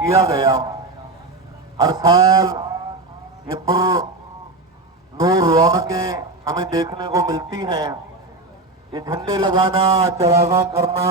کیا گیا۔ ہر سال یہ پر نور رونقیں ہمیں دیکھنے کو ملتی ہیں۔ یہ جھنڈے لگانا، چراغاں کرنا،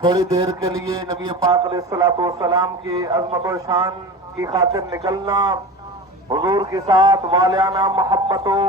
تھوڑی دیر کے لیے نبی پاک علیہ الصلوۃ والسلام کی عظمت و شان کی خاطر نکلنا، حضور کے ساتھ والانہ محبت و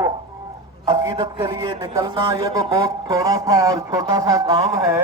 عقیدت کے لیے نکلنا، یہ تو بہت تھوڑا سا اور چھوٹا سا کام ہے۔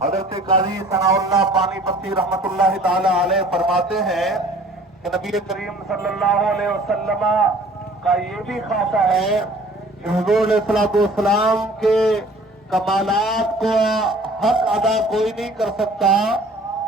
حضرت قاضی ثناء اللہ پانی پتی رحمت اللہ تعالی علیہ فرماتے ہیں کہ نبی کریم صلی اللہ علیہ وسلم کا یہ بھی خاصہ ہے کہ حضور علیہ الصلوۃ والسلام کے کمالات کو حق ادا کوئی نہیں کر سکتا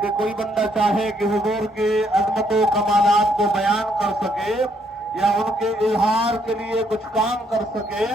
کہ کوئی بندہ چاہے کہ حضور کے عظمت و کمالات کو بیان کر سکے یا ان کے اظہار کے لیے کچھ کام کر سکے۔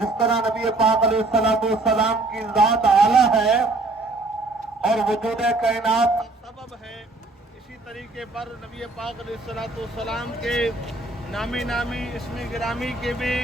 جس طرح نبی پاک علیہ الصلوۃ والسلام کی ذات اعلیٰ ہے اور وجود کائنات کا سبب ہے، اسی طریقے پر نبی پاک علیہ الصلوۃ والسلام کے نامی اسم گرامی کے بھی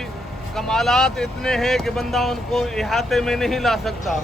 کمالات اتنے ہیں کہ بندہ ان کو احاطے میں نہیں لا سکتا۔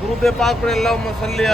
درود پاک پر اللہم صلی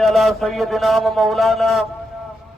علی سیدنا و مولانا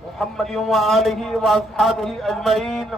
محمد و آلہ و اصحابہ اجمعین۔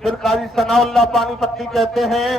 پھر قاضی ثناء اللہ پانی پتی کہتے ہیں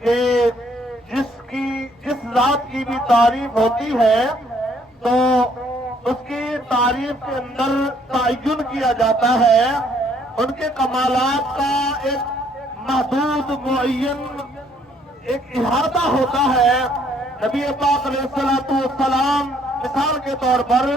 کہ جس ذات کی بھی تعریف ہوتی ہے تو اس کی تعریف کے اندر تعین کیا جاتا ہے، ان کے کمالات کا ایک محدود معین ایک احاطہ ہوتا ہے۔ نبی پاک علیہ الصلوۃ والسلام مثال کے طور پر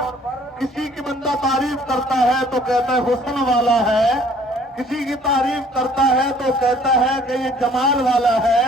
کسی کی بندہ تعریف کرتا ہے تو کہتا ہے حسن والا ہے، کسی کی تعریف کرتا ہے تو کہتا ہے کہ یہ جمال والا ہے،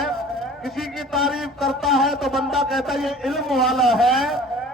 کسی کی تعریف کرتا ہے تو بندہ کہتا ہے یہ علم والا ہے،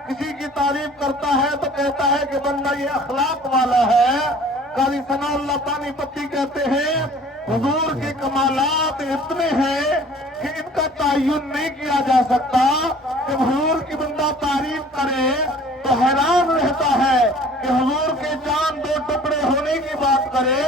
کسی کی تعریف کرتا ہے تو کہتا ہے کہ بندہ یہ اخلاق والا ہے۔ قاضی ثناء اللہ پانی پتی کہتے ہیں حضور کے کمالات اتنے ہیں کہ ان کا تعین نہیں کیا جا سکتا۔ جب حضور کی بندہ تعریف کرے تو حیران رہتا ہے کہ حضور کے چاند دو ٹکڑے ہونے کی بات کرے،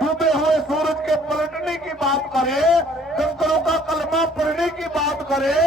ڈوبے ہوئے سورج کے پلٹنے کی بات کرے، کنکروں کا کلمہ پڑھنے کی بات کرے،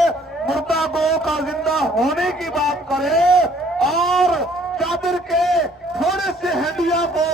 مردہ گو کا زندہ ہونے کی بات کرے، اور چادر کے تھوڑے سے ہڈیاں کو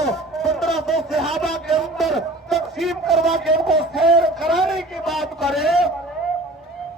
1500 صحابہ کے اندر تقسیم کروا کے ان کو سیر کرانے کی بات کرے،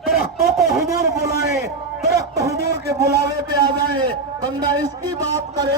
درختوں کو حضور بلائے، درخت حضور کے بلاوے پہ آ جائے، بندہ اس کی بات کرے،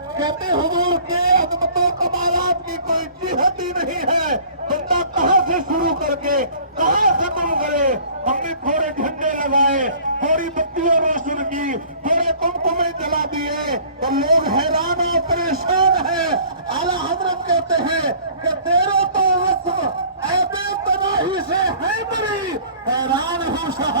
کہتے حضور کے عظمت و کمالات کی کوئی جہت ہی نہیں ہے، بندہ کہاں سے شروع کر کے کہاں ختم کرے۔ ہم نے تھوڑے جھنڈے لگائے، تھوڑی بتیاں روشن کی، تھوڑے کمکمے جلا دیے تو لوگ حیران اور پریشان ہیں۔ اعلیٰ حضرت کہتے ہیں کہ تیرا تو وصف عیب تباہی سے ہے بری، حیران ہو شاہ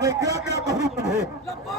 کہ کیا کیا کہوں تمہیں۔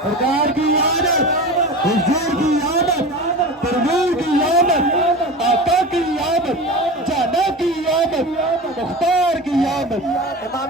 سرکار کی عادت، حضور کی عادت، پرویر کی عادت، آقا کی عادت، جانا کی عادت، مختار کی عادت۔ امام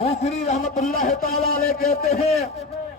بوسری رحمت اللہ تعالیٰ علیہ کہتے ہیں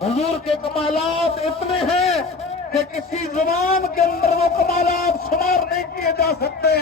حضور کے کمالات اتنے ہیں کہ کسی زبان کے اندر وہ کمالات شمار نہیں کیے جا سکتے۔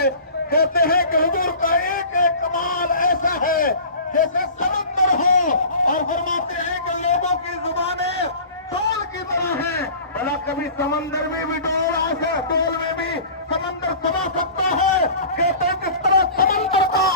کہتے ہیں کہ حضور کا ایک ایک کمال ایسا ہے جیسے سمندر ہو، اور فرماتے ہیں کہ لوگوں کی زبانیں ڈول کی طرح ہیں، بھلا کبھی سمندر میں بھی ڈول ایسے ڈول میں بھی سمندر سما سکتا ہے؟ کہتے ہیں کس طرح سمندر کا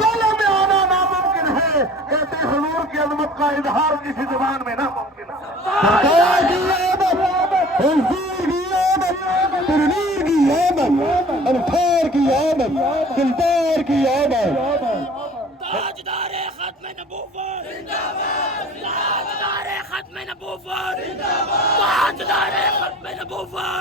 ڈولوں میں آنا ناممکن ہے، کہتے ہیں حضور کی عظمت کا اظہار کسی زبان میں ناممکن ہے۔ سرکار کی عظمت، حضور کی عظمت، تنویر کی عظمت، انفار کی عظمت، دلدار کی عظمت۔ تاجدار ختم نبوت زندہ باد، تاجدار ختم نبوت زندہ باد، تاجدار ختم نبوت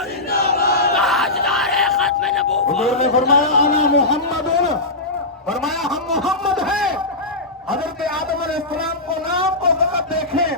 زندہ باد، تاجدار ختم نبوت۔ حضور نے فرمایا انا محمد، فرمایا ہم محمد ہیں۔ حضرت آدم علیہ السلام کو نام کو فقط دیکھیں،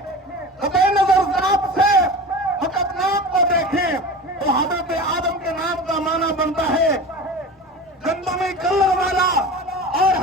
قطع نظر ذات سے فقط نام کو دیکھیں تو حضرت آدم کے نام کا معنی بنتا ہے گندمی کلر والا، اور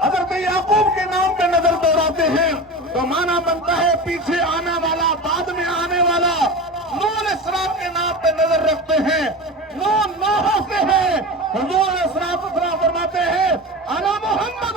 حضرت یعقوب کے نام پہ نظر دوڑاتے ہیں تو معنی بنتا ہے پیچھے آنے والا، بعد میں آنے والا۔ نوح علیہ السلام کے نام پہ نظر رکھتے ہیں، نوح سے ہے۔ حضور علیہ السلام فرماتے ہیں انا محمد،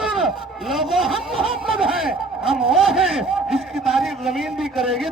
لوگوں ہم محمد ہیں، ہم وہ ہیں جس کی تعریف زمین بھی کرے گی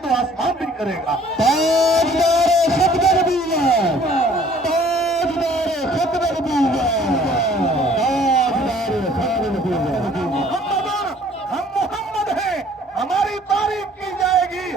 کرے گا. تاجدار ختم نبوت، تاجدار ختم نبوت، تاجدار ختم نبوت. ہم محمد ہیں، ہماری تعریف کی جائے گی.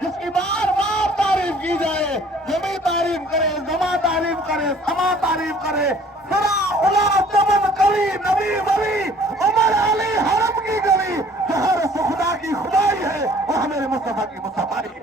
جس کی بار بار تعریف کی جائے، زمین تعریف کرے، زما تعریف کرے، سما تعریف کرے، سرا الا چمن کلی نبی ولی عمر علی حرم کی گلی، ہر خدا کی خدائی ہے وہ میرے مصطفیٰ کی مصطفائی ہے.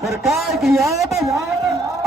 سرکار کی یاد،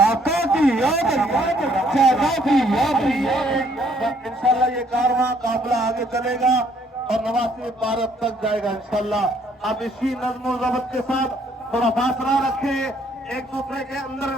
آقا کی یاد، شہدا کی یاد. انشاءاللہ یہ کارواں قافلہ آگے چلے گا اور نواسی بھارت تک جائے گا انشاءاللہ. اب اسی نظم و ضبط کے ساتھ تھوڑا فاصلہ رکھے، ایک دوسرے کے اندر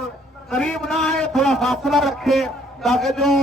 قریب نہ آئے، تھوڑا فاصلہ رکھے تاکہ جو